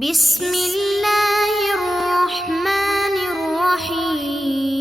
بسم اللہ الرحمن الرحیم۔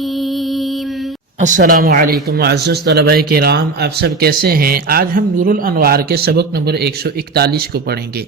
السلام علیکم معزز طلبہ کرام، آپ سب کیسے ہیں؟ آج ہم نور الانوار کے سبق نمبر 141 کو پڑھیں گے۔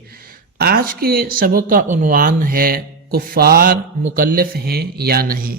آج کے سبق کا عنوان ہے کفار مکلف ہیں یا نہیں۔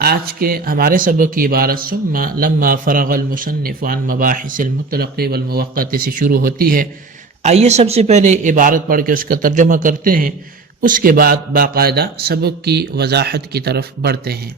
آج کے ہمارے سبق کی عبارت ثم لما فرغ المصنف عن مباحث المطلق والموقت سے شروع ہوتی ہے۔ آئیے سب سے پہلے عبارت پڑھ کے اس کا ترجمہ کرتے ہیں، اس کے بعد باقاعدہ سبق کی وضاحت کی طرف بڑھتے ہیں۔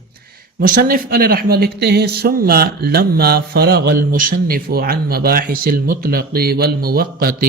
مصنف علیہ رحمہ لکھتے ہیں ثم لما فرغ المصنف عن مباحث المطلق والموقت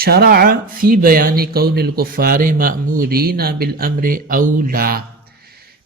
شرع فی بیان کون الکفار مأمورین بالامر او لا۔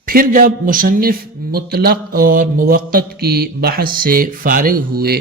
پھر جب مصنف مطلق اور موقت کی بحث سے فارغ ہوئے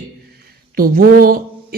تو وہ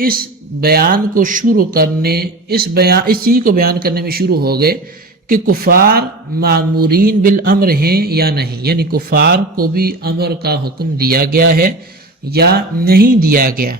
اس بیان کو شروع کرنے اس چیز کو بیان کرنے میں شروع ہو گئے کہ کفار مامورین بالامر ہیں یا نہیں، یعنی کفار کو بھی امر کا حکم دیا گیا ہے یا نہیں دیا گیا۔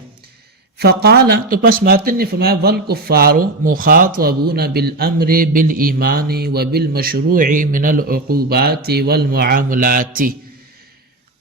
فقال، تو پس ماتن نے فرمایا والکفار مخاطبون بالامر بالایمان وبالمشروع من العقوبات والمعاملات،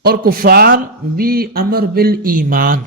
اور کفار بھی امر بالایمان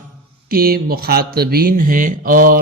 کے مخاطبین ہیں اور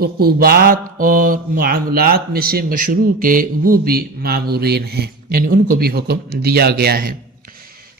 عقوبات اور معاملات میں سے مشروع کے وہ بھی مامورین ہیں، یعنی ان کو بھی حکم دیا گیا ہے۔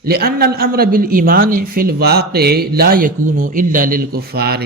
لأن الامر بالایمان فی الواقع لا یکون الا للکفار،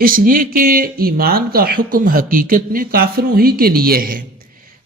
اس لیے کہ ایمان کا حکم حقیقت میں کافروں ہی کے لیے ہے۔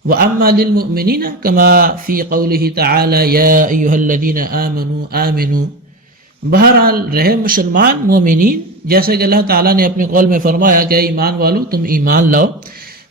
وَأَمَّا لِلْمُؤْمِنِينَ كَمَا فِي قَوْلِهِ تَعَالَى يَا أَيُّهَا الَّذِينَ آمَنُوا آمِنُوا، بہرحال رہے مسلمان مومنین، جیسا کہ اللہ تعالیٰ نے اپنے قول میں فرمایا کہ ایمان والو تم ایمان لاؤ۔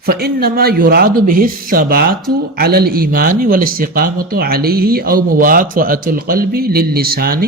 فَإِنَّمَا يُرَادُ بِهِ الثَّبَاتُ عَلَى الْإِيمَانِ وَالِاسْتِقَامَةُ عَلَيْهِ أَوْ مُوَاطَأَةُ الْقَلْبِ لِلِّسَانِ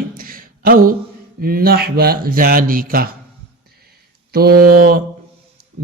أَوْ نَحْوَ ذَلِكَ۔ تو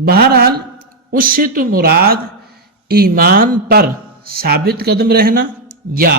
بہرحال اس سے تو مراد ایمان پر ثابت قدم رہنا یا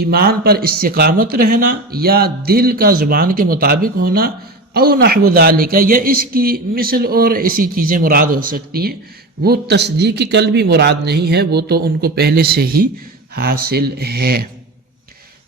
ایمان پر استقامت رہنا یا دل کا زبان کے مطابق ہونا، او نحو ذالک، یا اس کی مثل اور ایسی چیزیں مراد ہو سکتی ہیں۔ وہ تصدیق قلبی مراد نہیں ہے، وہ تو ان کو پہلے سے ہی حاصل ہے۔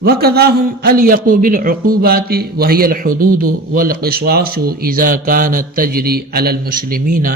وَقَضَا هُمْ أَلْيَقُوا بِالْعُقُوبَاتِ وَهِيَ الْحُدُودُ وَالْقِصَاصُ إِذَا كَانَتْ تَجْرِي عَلَى الْمُسْلِمِينَ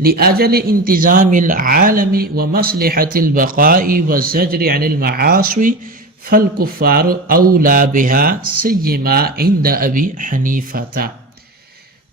لِأَجَلِ انتظام العالم ومصلحة البقاء والزجر عن المعاصي فالکفار اولا بہا سیما عند ابی حنیفہ۔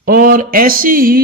اور ایسے ہی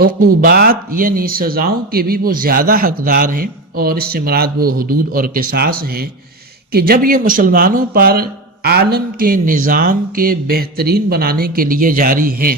عقوبات یعنی سزاؤں کے بھی وہ زیادہ حقدار ہیں، اور اس سے مراد وہ حدود اور قصاص ہیں کہ جب یہ مسلمانوں پر عالم کے نظام کے بہترین بنانے کے لیے جاری ہیں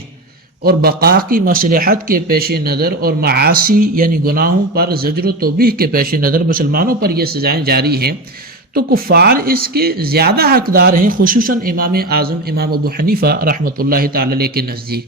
اور بقا کی مصلحت کے پیش نظر اور معاصی یعنی گناہوں پر زجر و توبیح کے پیش نظر مسلمانوں پر یہ سزائیں جاری ہیں، تو کفار اس کے زیادہ حقدار ہیں، خصوصاً امام اعظم امام ابو حنیفہ رحمۃ اللہ تعالی علیہ کے نزدیک۔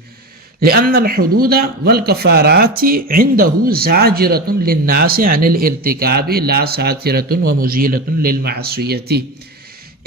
لأن الحدود والکفارات عنده زاجرة للناس عن الارتکاب لا ساترة ومزیلة للمعصیة،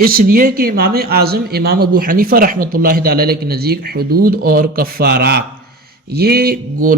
اس لیے کہ امام اعظم امام ابو حنیفہ رحمۃ اللہ تعالی علیہ کے نزدیک حدود اور کفارات یہ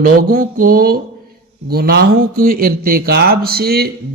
لوگوں کو گناہوں کے ارتکاب سے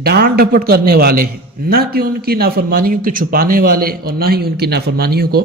ڈانٹ ڈپٹ کرنے والے ہیں، نہ کہ ان کی نافرمانیوں کو چھپانے والے اور نہ ہی ان کی نافرمانیوں کو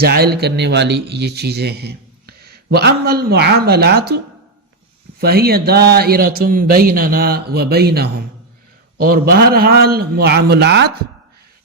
زائل کرنے والی یہ چیزیں ہیں۔ وَأَمَّا الْمُعَامَلَاتُ فَهِيَ دَائِرَةٌ بَيْنَنَا وَبَيْنَهُمْ، اور بہرحال معاملات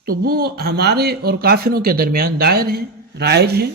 تو وہ ہمارے اور کافروں کے درمیان دائر ہیں، رائج ہیں۔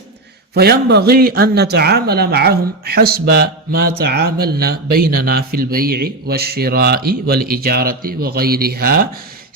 فَيَنبَغِي أَن نَّتَعَامَلَ مَعَهُمْ حَسْبَ مَا تَعَامَلْنَا بَيْنَنَا فِي الْبَيْعِ وَالشِّرَاءِ وَالْإِجَارَةِ وَغَيْرِهَا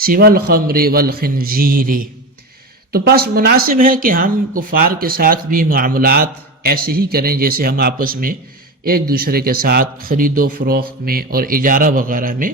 سِوَى الْخَمْرِ وَالْخِنْزِيرِ، تو پس مناسب ہے کہ ہم کفار کے ساتھ بھی معاملات ایسے ہی کریں جیسے ہم آپس میں ایک دوسرے کے ساتھ خرید و فروخت میں اور اجارہ وغیرہ میں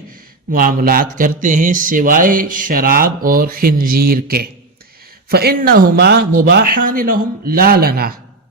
معاملات کرتے ہیں، سوائے شراب اور خنزیر کے۔ فَإِنَّهُمَا مُبَاحَانِ لَهُمْ لَا لَنَا،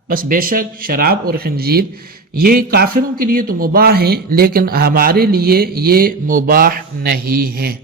بس بے شک شراب اور خنزیر یہ کافروں کے لیے تو مباح ہیں لیکن ہمارے لیے یہ مباح نہیں ہیں۔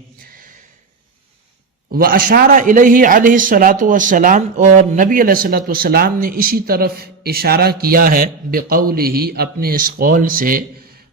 وَأَشَارَ إِلَيْهِ علیہ الصلاۃ والسلام، اور نبی علیہ الصلاۃ والسلام نے اسی طرف اشارہ کیا ہے بقولہ، اپنے اس قول سے،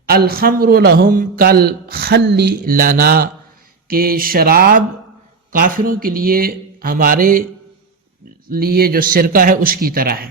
الخمر لہم کالخل لنا، کہ شراب کافروں کے لیے ہمارے لیے جو سرکہ ہے اس کی طرح ہے،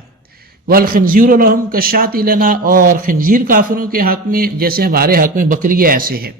والخنزیر لہم کالشاۃ لنا، اور خنزیر کافروں کے حق میں جیسے ہمارے حق میں بکری ایسے ہے۔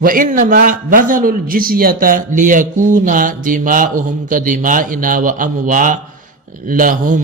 وَإِنَّمَا بَذَلُوا الْجِزْيَةَ لِيَكُونَ دِمَاؤُهُمْ كَدِمَائِنَا وَأَمْوَالُهُمْ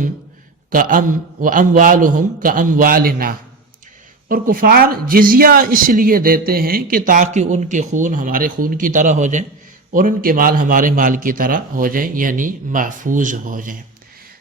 كَأَمْوَالِنَا، اور کفار جزیہ اس لیے دیتے ہیں کہ تاکہ ان کے خون ہمارے خون کی طرح ہو جائیں اور ان کے مال ہمارے مال کی طرح ہو جائیں، یعنی محفوظ ہو جائیں۔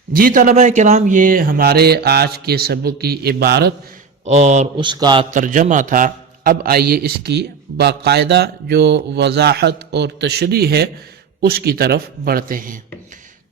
جی طلبہ کرام، یہ ہمارے آج کے سبق کی عبارت اور اس کا ترجمہ تھا۔ اب آئیے اس کی باقاعدہ جو وضاحت اور تشریح ہے اس کی طرف بڑھتے ہیں۔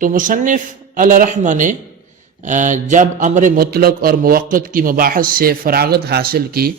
تو مصنف علیہ رحمہ نے جب امر مطلق اور موقت کی مباحث سے فراغت حاصل کی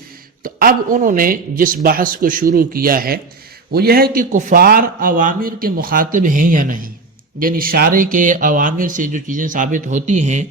تو اب انہوں نے جس بحث کو شروع کیا ہے وہ یہ ہے کہ کفار اوامر کے مخاطب ہیں یا نہیں، یعنی شارع کے اوامر سے جو چیزیں ثابت ہوتی ہیں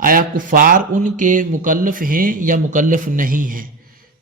آیا کفار ان کے مکلف ہیں یا مکلف نہیں ہیں۔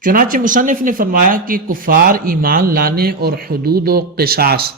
چنانچہ مصنف نے فرمایا کہ کفار ایمان لانے اور حدود و قصاص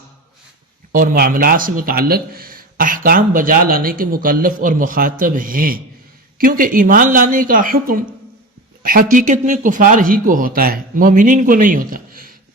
اور معاملات سے متعلق احکام بجا لانے کے مکلف اور مخاطب ہیں، کیونکہ ایمان لانے کا حکم حقیقت میں کفار ہی کو ہوتا ہے، مومنین کو نہیں ہوتا۔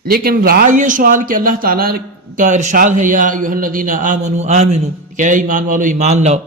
لیکن رہا یہ سوال کہ اللہ تعالیٰ کا ارشاد ہے یا ایھا الذین آمنوا آمنوا، کہ اے ایمان والو ایمان لاؤ،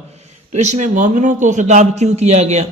تو اس میں مومنوں کو خطاب کیوں کیا گیا؟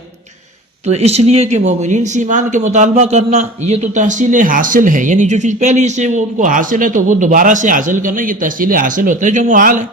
تو اس لیے کہ مومنین سے ایمان کے مطالبہ کرنا یہ تو تحصیل حاصل ہے، یعنی جو چیز پہلے سے وہ ان کو حاصل ہے تو وہ دوبارہ سے حاصل کرنا یہ تحصیل حاصل ہوتا ہے جو محال ہے۔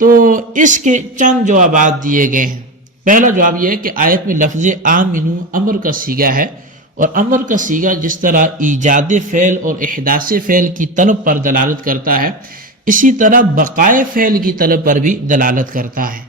تو اس کے چند جوابات دیے گئے ہیں۔ پہلا جواب یہ ہے کہ آیت میں لفظ آمنو امر کا صیغہ ہے، اور امر کا صیغہ جس طرح ایجاد فعل اور احداث فعل کی طلب پر دلالت کرتا ہے اسی طرح بقائے فعل کی طلب پر بھی دلالت کرتا ہے۔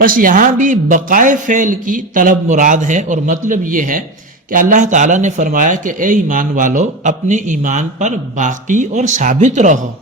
بس یہاں بھی بقائے فعل کی طلب مراد ہے، اور مطلب یہ ہے کہ اللہ تعالیٰ نے فرمایا کہ اے ایمان والو اپنے ایمان پر باقی اور ثابت رہو۔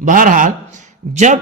بہرحال جب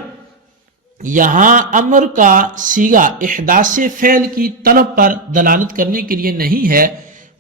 یہاں امر کا صیغہ احداث فعل کی طلب پر دلالت کرنے کے لیے نہیں ہے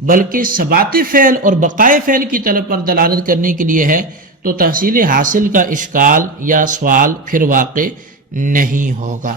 بلکہ ثبات فعل اور بقائے فعل کی طلب پر دلالت کرنے کے لیے ہے، تو تحصیل حاصل کا اشکال یا سوال پھر واقع نہیں ہوگا۔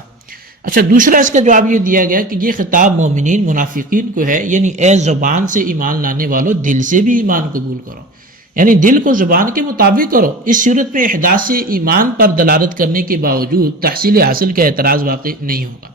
اچھا، دوسرا اس کا جواب یہ دیا گیا کہ یہ خطاب مومنین منافقین کو ہے، یعنی اے زبان سے ایمان لانے والو دل سے بھی ایمان قبول کرو، یعنی دل کو زبان کے مطابق کرو۔ اس صورت میں احداث ایمان پر دلالت کرنے کے باوجود تحصیل حاصل کا اعتراض واقع نہیں ہوگا۔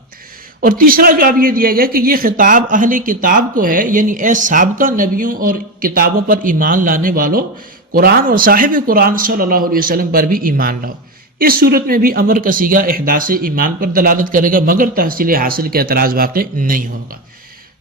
اور تیسرا جواب یہ دیا گیا کہ یہ خطاب اہل کتاب کو ہے، یعنی اے سابقہ نبیوں اور کتابوں پر ایمان لانے والو قرآن اور صاحب قرآن صلی اللہ علیہ وسلم پر بھی ایمان لاؤ۔ اس صورت میں بھی امر کا صیغہ احداث ایمان پر دلالت کرے گا مگر تحصیل حاصل کے اعتراض واقع نہیں ہوگا۔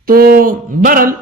تو برحال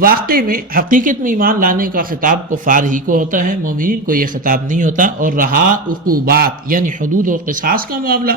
واقع میں حقیقت میں ایمان لانے کا خطاب کفار ہی کو ہوتا ہے، مومنین کو یہ خطاب نہیں ہوتا۔ اور رہا عقوبات یعنی حدود و قصاص کا معاملہ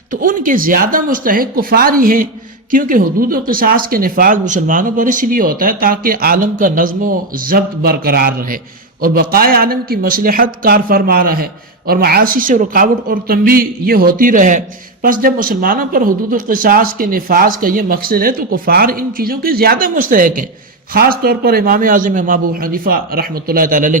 تو ان کے زیادہ مستحق کفار ہی ہیں، کیونکہ حدود و قصاص کے نفاذ مسلمانوں پر اس لیے ہوتا ہے تاکہ عالم کا نظم و ضبط برقرار رہے اور بقائے عالم کی مصلحت کار فرما رہے اور معاصی سے رکاوٹ اور تنبیہ یہ ہوتی رہے۔ پس جب مسلمانوں پر حدود و قصاص کے نفاذ کا یہ مقصد ہے تو کفار ان چیزوں کے زیادہ مستحق ہیں، خاص طور پر امام اعظم امام ابو حنیفہ رحمۃ اللہ تعالی علیہ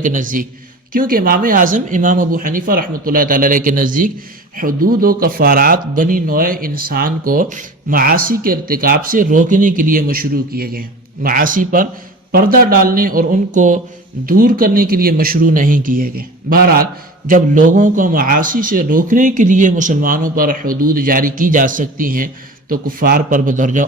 کے نزدیک، کیونکہ امام اعظم امام ابو حنیفہ رحمۃ اللہ تعالی علیہ کے نزدیک حدود و کفارات بنی نوع انسان کو معاصی کے ارتکاب سے روکنے کے لیے مشروع کیے گئے ہیں، معاصی پر پردہ ڈالنے اور ان کو دور کرنے کے لیے مشروع نہیں کیے گئے۔ بہرحال جب لوگوں کو معاصی سے روکنے کے لیے مسلمانوں پر حدود جاری کی جا سکتی ہیں تو کفار پر بدرجہ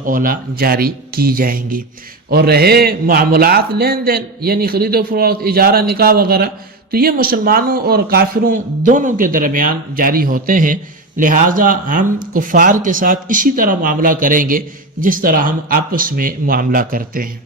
اولا جاری کی جائیں گی۔ اور رہے معاملات لین دین یعنی خرید و فروخت، اجارہ، نکاح وغیرہ، تو یہ مسلمانوں اور کافروں دونوں کے درمیان جاری ہوتے ہیں، لہٰذا ہم کفار کے ساتھ اسی طرح معاملہ کریں گے جس طرح ہم آپس میں معاملہ کرتے ہیں۔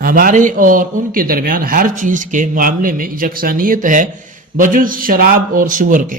ہمارے اور ان کے درمیان ہر چیز کے معاملے میں یکسانیت ہے بجز شراب اور سور کے،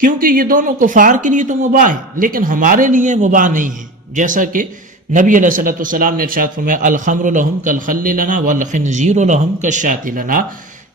کیونکہ یہ دونوں کفار کے لیے تو مباح ہیں لیکن ہمارے لیے مباح نہیں ہیں، جیسا کہ نبی علیہ الصلوۃ والسلام نے ارشاد فرمایا الخمر لہم کالخل لنا والخنزیر لہم کالشاۃ لنا،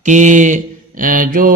کہ جو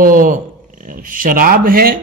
شراب ہے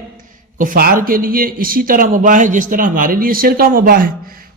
کفار کے لیے اسی طرح مباح ہے جس طرح ہمارے لیے سرکہ مباح ہے،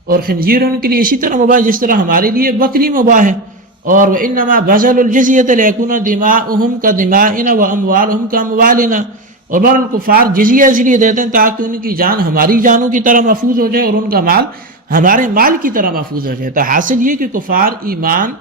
اور خنزیر ان کے لیے اسی طرح مباح ہے جس طرح ہمارے لیے بکری مباح ہے۔ اور وَإِنَّمَا بَذَلُوا الْجِزْيَةَ لِيَكُونَ دِمَاؤُهُمْ كَدِمَائِنَا وَأَمْوَالُهُمْ كَأَمْوَالِنَا، اور بہرحال کفار جزیہ اس لیے دیتے ہیں تاکہ ان کی جان ہماری جانوں کی طرح محفوظ ہو جائے اور ان کا مال ہمارے مال کی طرح محفوظ ہو جائے. تو حاصل یہ کہ کفار ایمان،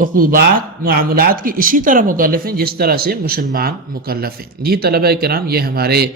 عقوبات، معاملات کی اسی طرح مکلف ہیں جس طرح سے مسلمان مکلف ہیں. جی طلبہ کرام، یہ ہمارے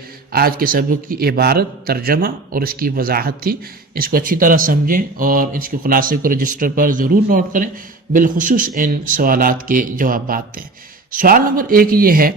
آج کے سبق کی عبارت، ترجمہ اور اس کی وضاحت تھی. اس کو اچھی طرح سمجھیں اور اس کے خلاصے کو رجسٹر پر ضرور نوٹ کریں، بالخصوص ان سوالات کے جوابات دیں. سوال نمبر 1 یہ ہے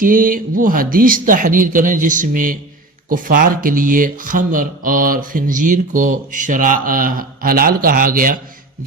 کہ وہ حدیث تحریر کریں جس میں کفار کے لیے خمر اور خنزیر کو حلال کہا گیا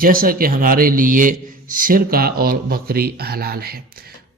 جیسا کہ ہمارے لیے سرکہ اور بکری حلال ہے.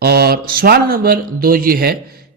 اور سوال نمبر 2 یہ ہے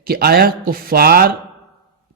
کہ آیا کفار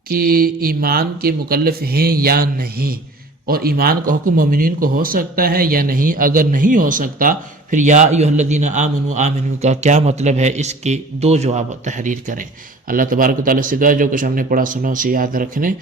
کی ایمان کے مکلف ہیں یا نہیں، اور ایمان کا حکم مومنین کو ہو سکتا ہے یا نہیں. اگر نہیں ہو سکتا پھر یا ایھا الذین آمنوا آمنوا کا کیا مطلب ہے، اس کے 2 جواب تحریر کریں. اللہ تبارک و تعالیٰ سے دعا جو کچھ ہم نے پڑھا سنا اسے یاد رکھنے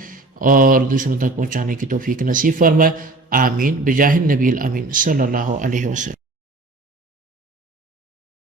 اور دوسروں تک پہنچانے کی توفیق نصیب فرمائے. آمین بجاہ النبی الامین صلی اللہ علیہ وسلم.